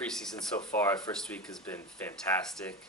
preseason so far. First week has been fantastic.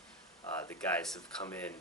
The guys have come in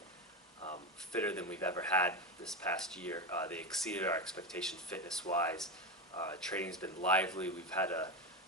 fitter than we've ever had this past year. They exceeded our expectation fitness-wise. Training's been lively. We've had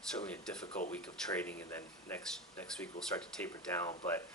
certainly a difficult week of training, and then next week we'll start to taper down. But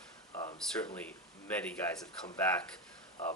certainly many guys have come back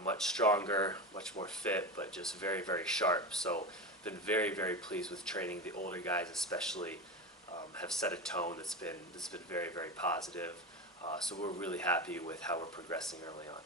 much stronger, much more fit, but just very, very sharp. So been very, very pleased with training. The older guys especially have set a tone that's been very, very positive. So we're really happy with how we're progressing early on.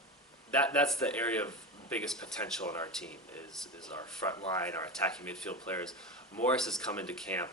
That's the area of biggest potential in our team is our front line, our attacking midfield players. Morris has come into camp,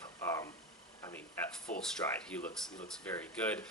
at full stride. He looks very good.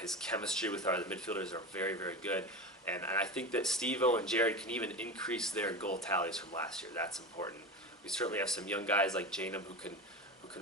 His chemistry with our other midfielders are very, very good. And I think that Steve-O and Jared can even increase their goal tallies from last year. That's important. We certainly have some young guys like Janum who can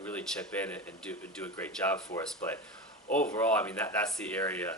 really chip in and do a great job for us. But overall, that's the area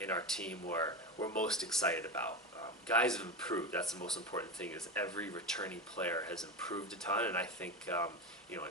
in our team where we're most excited about. Guys have improved. That's the most important thing. Is every returning player has improved a ton, and I think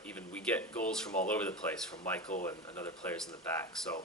even we get goals from all over the place from Michael and other players in the back. So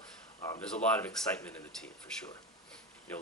there's a lot of excitement in the team for sure.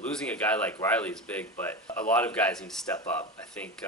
Losing a guy like Riley is big, but a lot of guys need to step up. I think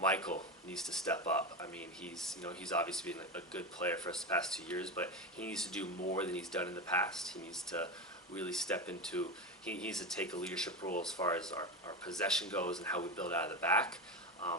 Michael needs to step up. He's obviously been a good player for us the past 2 years, but he needs to do more than he's done in the past. He needs to really step into. He needs to take a leadership role as far as our possession goes and how we build out of the back.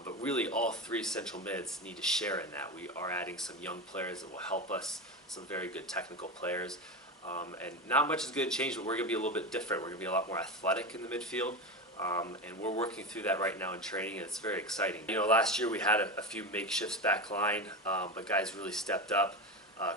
But really, all three central mids need to share in that. We are adding some young players that will help us, some very good technical players. And not much is going to change, but we're going to be a little bit different. We're going to be a lot more athletic in the midfield. And we're working through that right now in training, and it's very exciting. Last year we had a few makeshifts back line, but guys really stepped up.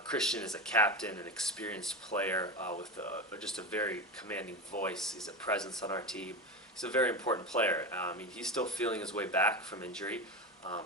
Christian is a captain, an experienced player with just a very commanding voice. He's a presence on our team. He's a very important player. He's still feeling his way back from injury,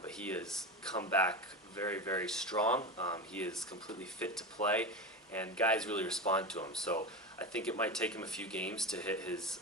but he has come back very, very strong. He is completely fit to play, and guys really respond to him. So I think it might take him a few games to hit his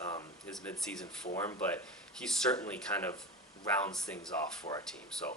mid-season form, but he certainly kind of rounds things off for our team. So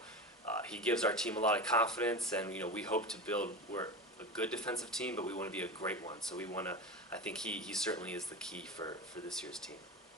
he gives our team a lot of confidence, and we hope to build. We're a good defensive team, but we want to be a great one. So we want to. I think he certainly is the key for this year's team.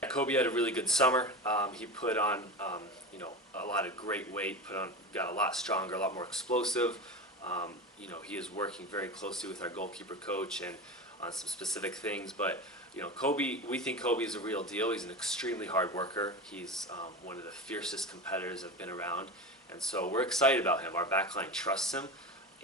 Kobe had a really good summer. He put on a lot of great weight. Got a lot stronger, a lot more explosive. He is working very closely with our goalkeeper coach and on some specific things. But Kobe, we think Kobe is a real deal. He's an extremely hard worker. He's one of the fiercest competitors I've been around. And so we're excited about him. Our backline trusts him,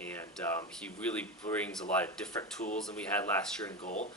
and he really brings a lot of different tools than we had last year in goal.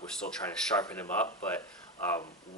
We're still trying to sharpen him up, but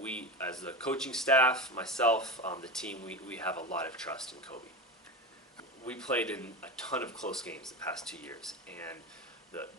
we, as the coaching staff, myself, the team, we have a lot of trust in Kobe. We played in a ton of close games the past 2 years, and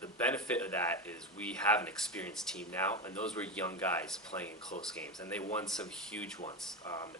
the benefit of that is we have an experienced team now, and those were young guys playing in close games, and they won some huge ones,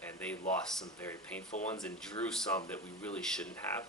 and they lost some very painful ones and drew some that we really shouldn't have.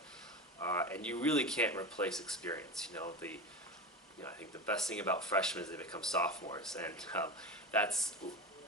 And you really can't replace experience. I think the best thing about freshmen is they become sophomores, and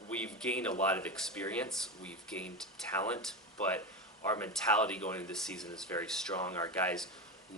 we've gained a lot of experience, we've gained talent, but our mentality going into this season is very strong. Our guys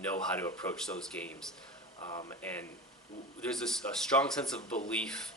know how to approach those games. And there's a strong sense of belief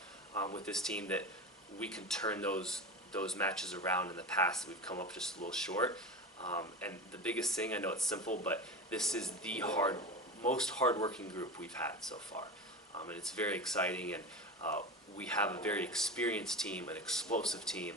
with this team that we can turn those matches around. In the past we've come up just a little short. And the biggest thing, I know it's simple, but this is the most hardworking group we've had so far. And it's very exciting, and we have a very experienced team, an explosive team,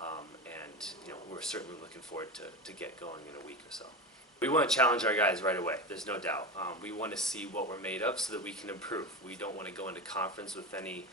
and we're certainly looking forward to get going in a week or so. We want to challenge our guys right away, there's no doubt. We want to see what we're made of so that we can improve. We don't want to go into conference with any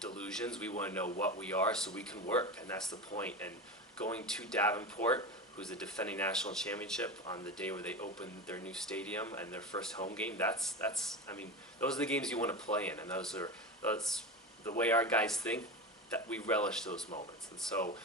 delusions. We want to know what we are so we can work, and that's the point. And going to Davenport, who's the defending national championship, on the day where they open their new stadium and their first home game, those are the games you want to play in, and that's the way our guys think, that we relish those moments. And so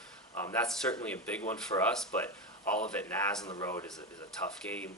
that's certainly a big one for us, but all of it, Naz on the road is a tough game.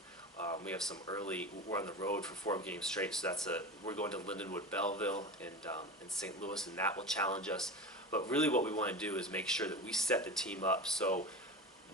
We have some we're on the road for 4 games straight, so we're going to Lindenwood, Belleville, and St. Louis, and that will challenge us. But really what we want to do is make sure that we set the team up so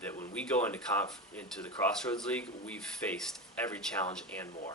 that when we go into the Crossroads League, we've faced every challenge and more.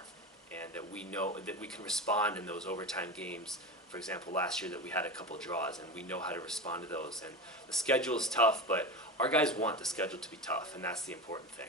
and that we know that we can respond in those overtime games. For example, last year that we had a couple draws, and we know how to respond to those. And the schedule is tough, but our guys want the schedule to be tough, and that's the important thing.